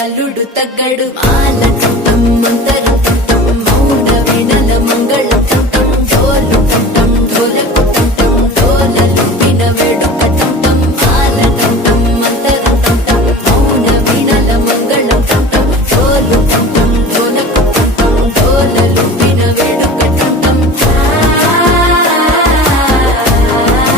అల్లుడు తగ్గడు మాల చుట్టం మంతరం చుట్టం మౌన వీణల మంగళం చుట్టం డోలు చుట్టం డోలకు చుట్టం డోలలు విన వేడుక చుట్టం మాల చుట్టం మంతరం చుట్టం మౌన వీణల మంగళం చుట్టం డోలు చుట్టం డోలకు చుట్టం డోలలు విన వేడుక చుట్టం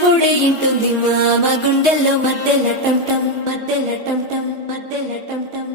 పొడి ఇంటుంది మామ గుండెల్లో మధ్యల టంటం మధ్యల టంటం మధ్యల టంటం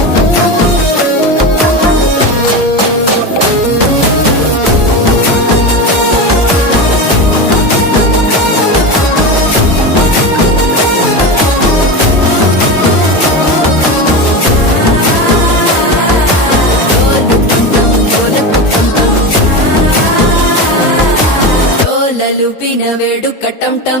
లుపిన వేడుక టంటం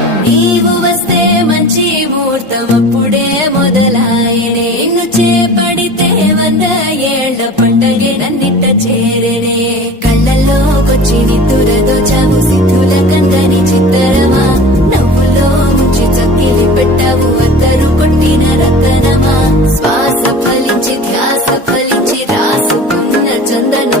నీవు వస్తే మంచి ముహూర్తం అప్పుడే మొదలాయనే నిన్ను చేపడితే 100 ఏళ్ల పండగే నన్నిట్ట చేరేనే కళ్ళల్లోకొచ్చి నిద్దురదో చావు సిద్ధుల కందని చిత్తరమా నవ్వులో ముంచి చక్కిలి పెట్టావు అద్దరు కొట్టిన రతనమా శ్వాస ఫలించి ధ్యాస ఫలించి రాసుకున్న చందను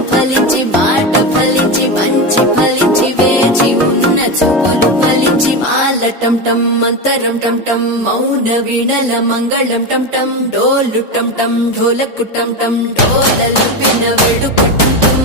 ఫలించి మాట ఫలించి మంచి ఫలించి వేచి ఉన్న చూపులు ఫలించి మాల టంటం మంతరం టంటం మౌన వీణల మంగళం టంటం డోలు టంటం ఢోలకు టంటం డోలలు విన వేడుక